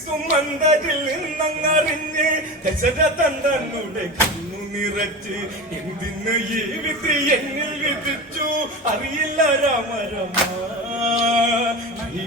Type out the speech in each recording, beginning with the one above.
സുമന്തരിൽ നിന്നങ്ങറിഞ്ഞ് ദശരഥൻ തന്നുടെ കണ്ണു നിറച്ച് എന്തിന് ഈ വിധി എന്നിൽ വിധിച്ചു അറിയില്ല രാമ രാമ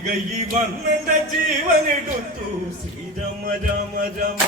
കൈ വന്നെന്റെ ജീവനെടുത്തു ശ്രീരാമ രാമ രാമ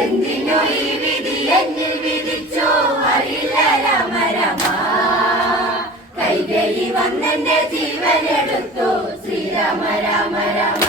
എന്തിനു ഈ വിധി എന്നിൽ വിധിച്ചു അറിയില്ല രാമ രാമ കൈകൈ വന്നെന്റെ ജീവനെടുത്തു ശ്രീരാമ രാമ രാമ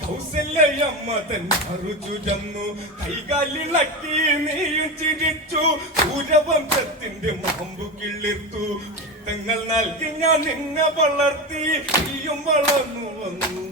കൗസല്യമ്മതൻ മറുചുരന്നു കൈകാലിളക്കി നീയും ചിരിച്ചു സൂര്യവംശത്തിന്റെ മാമ്പു കിളിർത്തു പുത്തങ്ങൾ നൽകി ഞാൻ നിന്നെ വളർത്തി നീയും വളർന്നു വന്നു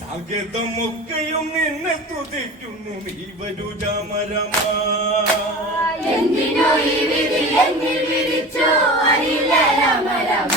സാഗതമൊക്കെയും നിന്നെ തുതിക്കുന്നു നീ വരൂ രാമ രാമ എന്തിനു ഈ വിധി എന്നിൽ വിധിച്ചു അറിയില്ല രാമ രാമ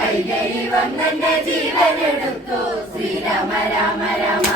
കൈകൈ വന്നെന്റെ ജീവനെടുത്തു ശ്രീരാമ രാമ രാമ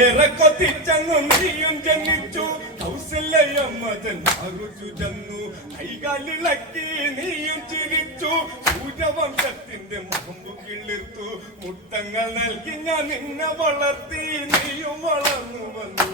ഏറെ കൊതിച്ചങ്ങും നീയും ജനിച്ചു കൗസല്യമ്മതൻ മറുചുരന്നു കൈകാലിളക്കി നീയും ചിരിച്ചു സൂര്യവംശത്തിന്റെ മാമ്പു കിളിർത്തു മുട്ടങ്ങൾ നൽകി ഞാൻ നിന്നെ വളർത്തി നീയും വളർന്നു വന്നു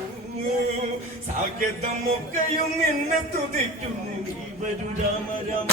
സാഗതമൊക്കെയും നിന്നെ തുതിക്കുന്നു നീ വരൂ രാമ രാമ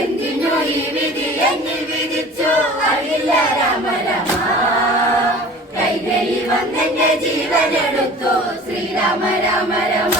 എന്തിനു ഈ വിധി എന്നിൽ വിധിച്ചു അറിയില്ല രാമ രാമ കൈകൈ വന്നെന്റെ ജീവനെടുത്തു ശ്രീരാമ രാമ രാമ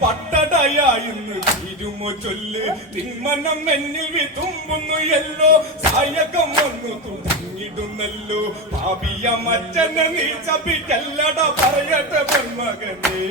പട്ടടയായിന്ന് തീരുമോ ചൊല്ല് തിന്മനം എന്നിൽ വിതുമ്പുന്നു എല്ലോ സായകം വന്നു തുടങ്ങിടുന്നല്ലോ ഭാവിയ മച്ചനെ നീ ചപിക്കല്ലട പറയട്ടെ പൊന്മകനേ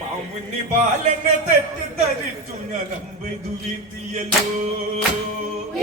മാമുന്നി ബാലനെ തെറ്റിദ്ധരിച്ചു ഞാൻ അമ്പെയ്തു വീഴ്ത്തിയല്ലോ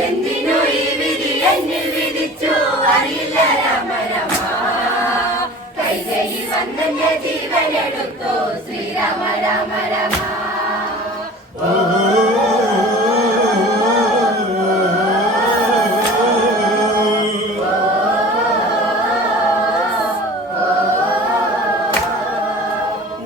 എന്തിനു ഈ വിധി എന്നിൽ വിധിച്ചു അറിയില്ല രാമ രാമ കൈകൈ വന്നെന്റെ ജീവനെടുത്തു ശ്രീരാമ രാമ രാമ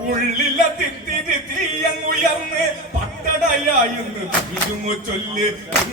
ഉള്ളിലതിത്തിരി തീയങ്ങുയർന്ന് പട്ടടയായിന്ന് ഇരുമോ ചൊല്ല്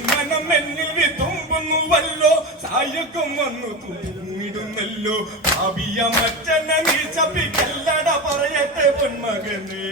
മനം എന്നിൽ വിതുമ്പുന്നുവല്ലോ സായകം വന്നു തുന്നിടുന്നല്ലോ ഭാവിയ മച്ചനെ നീ ചപിക്കല്ലട പറയട്ടെ പൊന്മകനേ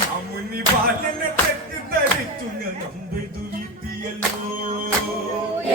മാമുനി ബാലനെ തെറ്റിദ്ധരിച്ചു ഞാൻ അമ്പെയ്തു വീഴ്ത്തിയല്ലോ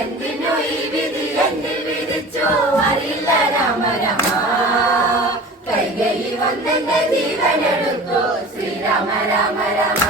എന്തിനു ഈ വിധി എന്നിൽ വിധിച്ചു അറിയില്ല രാമ രാമ കൈകൈ വന്നെന്റെ ജീവനെടുത്തു ശ്രീരാമ രാമ രാമ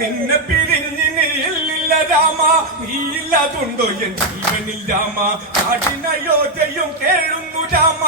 നിന്നെ പിരിഞ്ഞിന് എല്ലില്ല രാമ നീയില്ലാതുണ്ടോ എൻ ജീവനിൽ രാമ നാടിനയോധ്യയും കേഴുന്നു രാമ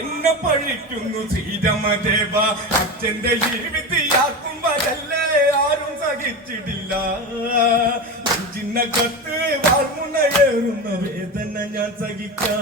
എന്നെ പഴിക്കുന്നു ശ്രീരാമദേവ അച്ഛന്റെ ഈ വിധിയാക്കുമ്പോഴല്ലേ ആരും സഹിച്ചിടില്ല നെഞ്ചിനകത്ത് വാൾമുനയേറുന്ന വേദന ഞാൻ സഹിക്കാം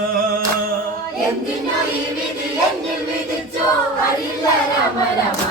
എന്തിനു ഈ വിധി എന്നിൽ വിധിച്ചു അറിയില്ല രാമ രാമ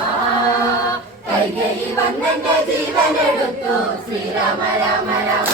കൈകൈ വന്നെന്റെ ജീവനെടുത്തു ശ്രീരാമ രാമ രാമ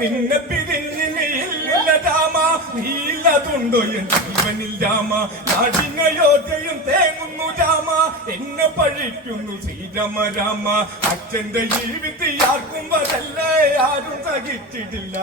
നിന്നെ പിരിഞ്ഞിന് ഇല്ലില്ല രാമ നീയില്ലതുണ്ടോ എൻ ജീവനിൽ രാമ നാടിനയോധ്യയും തേങ്ങുന്നു രാമ എന്നെ പഴിക്കുന്നു ശ്രീരാമ രാമ അച്ഛന്റെ ഈ വിധിയാക്കുമ്പോഴല്ലേ ആരും സഹിച്ചിട്ടില്ല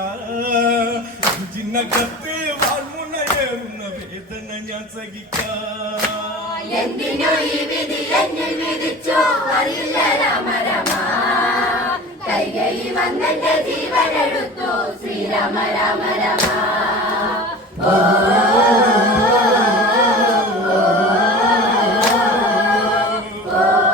നെഞ്ചിനകത്ത് വാൾമുനയേറുന്ന വേദന ഞാൻ സഹിക്കാം എന്തിനു ഈ വിധി എന്നിൽ വിധിച്ചു അറിയില്ല വന്നെന്റെ ജീവനെടുത്തു ശ്രീരാമ രാമ രാമ.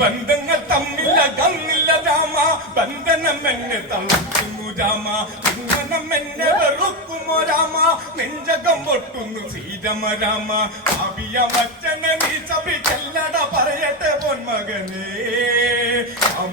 ബന്ധങ്ങൾ തമ്മില്ല തമ്മില്ല രാമ, ബന്ധനം എന്നെ തളർത്തുന്നു രാമ, ബന്ധനം എന്നെ വെറുക്കുമോ രാമ, നെഞ്ചകം പൊട്ടുന്നു ശ്രീരാമ രാമ. ഭാവിയ മച്ചനെ നീ സഭിക്കല്ലട പറയട്ടെ പൊന്മകനെ,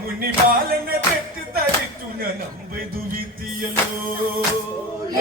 മുനി ബാലനെ തെറ്റിദ്ധരിച്ചു ഞാൻ അമ്പതു വീഴ്ത്തിയല്ലോ.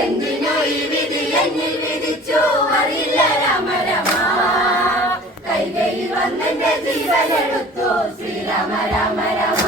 എന്തിനോ ഈ വിധി എന്നിൽ വിധിച്ചു അറിയില്ല രാമ രാമ. കൈകയിൽ വന്നെന്റെ ജീവനെടുത്തു ശ്രീരാമ രാമ രാമ.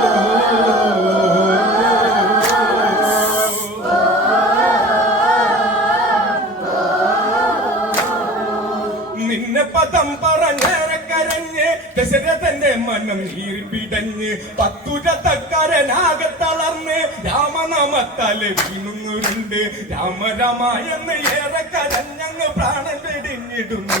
നിന്നെ പദം പറഞ്ഞേറെ കരഞ്ഞ് ദശരഥന്റെ മനം നീർപിടഞ്ഞ് പത്തുരത്തക്കാരനാകെ തളർന്ന് രാമനാമത്താല് വീണുന്നുരുണ്ട്. രാമ രാമ എന്ന് ഏറെ കരഞ്ഞങ്ങ് പ്രാണൻ വെടിഞ്ഞിടുന്നു.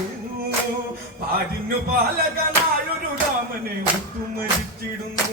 പാരിനു പാലകനായൊരു രാമനെ ഒത്തുമരിച്ചിടുന്നു.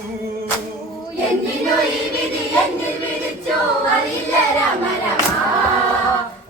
എന്തിനോ ഈ വിധി എന്നിൽ വിധിച്ചു അറിയില്ല രാമ രാമ.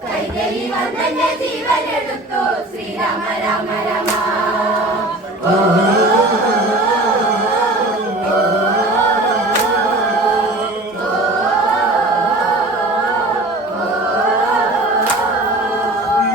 കൈകയിൽ വന്നെന്റെ ജീവനെടുത്തു ശ്രീരാമ രാമ രാമ.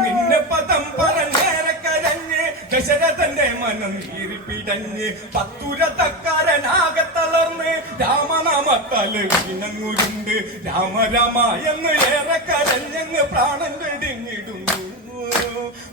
നിന്നെ പദം പറഞ്ഞേറെ കരഞ്ഞ് ദശരഥന്റെ മനം നീറിപ്പിടഞ്ഞ് പത്തുരത്തക്കാരനാകെ തളർന്ന് രാമനാമത്താല് വിനങ്ങുരുണ്ട്. രാമ രാമ എന്ന് ഏറെ കരഞ്ഞങ്ങ് പ്രാണൻ വെടിഞ്ഞിടുന്നു.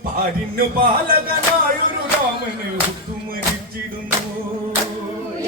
പാരിനു പാലകനായൊരു രാമനെ ഒത്തുമരിച്ചിടുന്നു.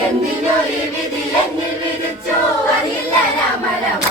എന്തിനോ ഈ വിധി എന്നിൽ വിധിച്ചു അറിയില്ല രാമ രാമ.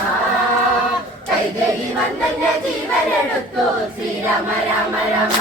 കൈകയിൽ വന്നെന്റെ ജീവനെടുത്തു ശ്രീരാമ രാമ രാമ.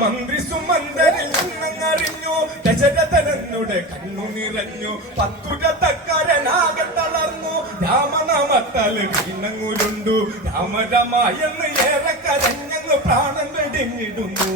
മന്ത്രി സുമന്ദരിൽ നിന്നറിഞ്ഞു ദശരഥനന്നുടെ കണ്ണു നിറഞ്ഞു. പത്തുരത്തക്കാരനാകെ തളർന്നു രാമനാമത്താല് വീണങ്ങുരുണ്ടു. രാമ രാമ എന്ന് ഏറെ കരഞ്ഞങ്ങ് പ്രാണൻ വെടിഞ്ഞിടുന്നു.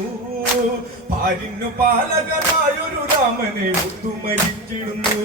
പാരിനു പാലകനായൊരു രാമനെ ഒത്തുമരിച്ചിടുന്നു.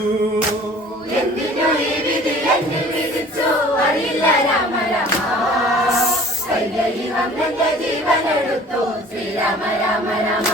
എന്തിനോ ഈ വിധി എന്നിൽ വിധിച്ചു അറിയില്ല രാമ രാമ. കൈകയിൽ വന്നെന്റെ ജീവനെടുത്തു ശ്രീരാമ രാമ രാമ.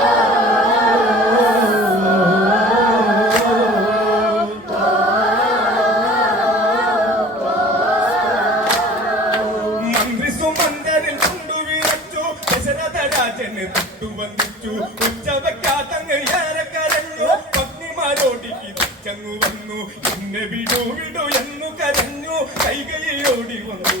മന്ത്രി സുമന്ദരിൽ കൊണ്ടുവിറച്ചു ദശരഥ രാജന് തൊട്ടുവന്നിച്ചു. ഉച്ചവയ്ക്കാതങ്ങ് ഏറെ കരഞ്ഞു പത്നിമാരോടിക്ക് തിരിച്ചങ്ങു വന്നു. എന്നെ വിടു വിടു എന്നു കരഞ്ഞു കൈകൈയോടി വന്നു.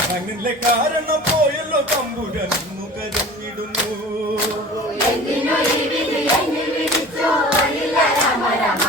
ഞാനല്ലേ കാരണം പോയല്ലോ തമ്പുരന്നു കരഞ്ഞിടുന്നു. എന്തിനോ ഈ വിധി എന്നിൽ വിധിച്ചു അറിയില്ല രാമ രാമ.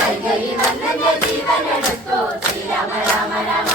കൈകയിൽ വന്നെന്റെ ജീവനെടുത്തു ശ്രീരാമ രാമ രാമ.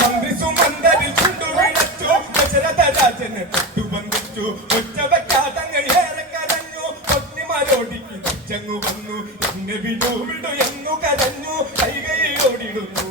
മന്ത്രി സുമന്ദരിൽ കൊണ്ടുവിറച്ചു ദശരഥ രാജന് തൊട്ടുവന്നിച്ചു. ഉച്ചവയ്ക്കാതങ്ങ് ഏറെ കരഞ്ഞു പത്നിമാരോടിക്ക് തിരിച്ചങ്ങു വന്നു. എന്നെ വിടു വിടു എന്നു കരഞ്ഞു കൈകൈയോടിടുന്നു.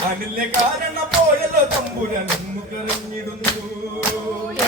ഞാനില്ലേ കാരണം പോയല്ലോ തമ്പുരനെന്നു കരഞ്ഞിടുന്നു.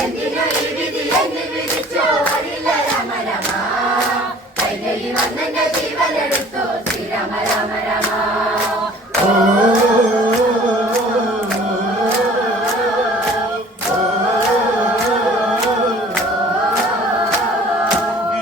എന്തിനോ ഈ വിധി എന്നിൽ വിധിച്ചു അറിയില്ല രാമ രാമ. കൈകയിൽ വന്നെന്റെ ജീവനെടുത്തു ശ്രീരാമ രാമ രാമ.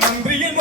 മന്ത്രിയിൽ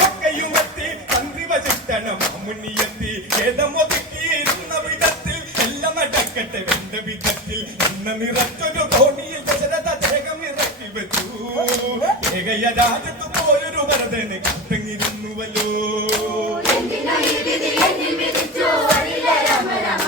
മുക്കയുമെത്തി തന്ത്രി വചിട്ടണം മുന്നിയെത്തി. ഏതമൊതുക്കിയിരുന്ന വിധത്തിൽ എല്ലാം നടക്കട്ടെ വെണ്ട വിധത്തിൽ. എന്ന നിറച്ചൊരു തോണിയിൽ ദശരഥ ദേഹം ഇറക്കി വെച്ചു. ഏകയ രാജ്യത്ത് പോയൊരു വരദനെ കത്തങ്ങിരുന്നുവല്ലോ. എന്തിനോ ഈ വിധി എന്നിൽ വിധിച്ചു അറിയില്ല രാമ രാമ.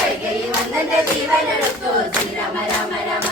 കൈകയിൽ വന്നെന്റെ ജീവനെടുത്തു ശ്രീരാമ രാമ രാമ.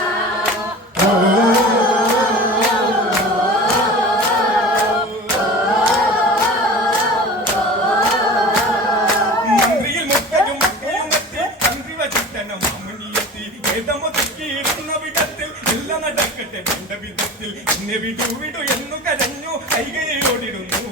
വിടു വിടു എന്നു കരഞ്ഞു കൈകൈയോടിടുന്നു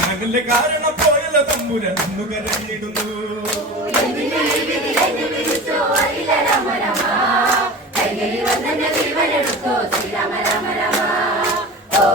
ഞാനല്ലേ കാരണം പോയല്ലോ തമ്പുരാൻ എന്നു കരഞ്ഞിടുന്നു എന്തിനു ഈ വിധി എന്നെ വിധിച്ചോ അറിയില്ല രാമ രാമ കൈകേയി വന്നെന്റെ ജീവനെടുത്തോ ശ്രീരാമ രാമ രാമ ഓ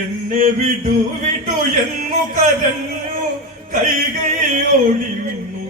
എന്നെ വിടു വിടു എന്നു കരഞ്ഞു കൈകൈയോടി വിണ്ണു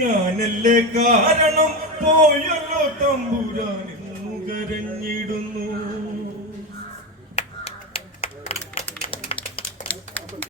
ഞാനല്ലേ കാരണം പോയല്ലോ തമ്പുരാൻ എന്നു കരഞ്ഞിടുന്നു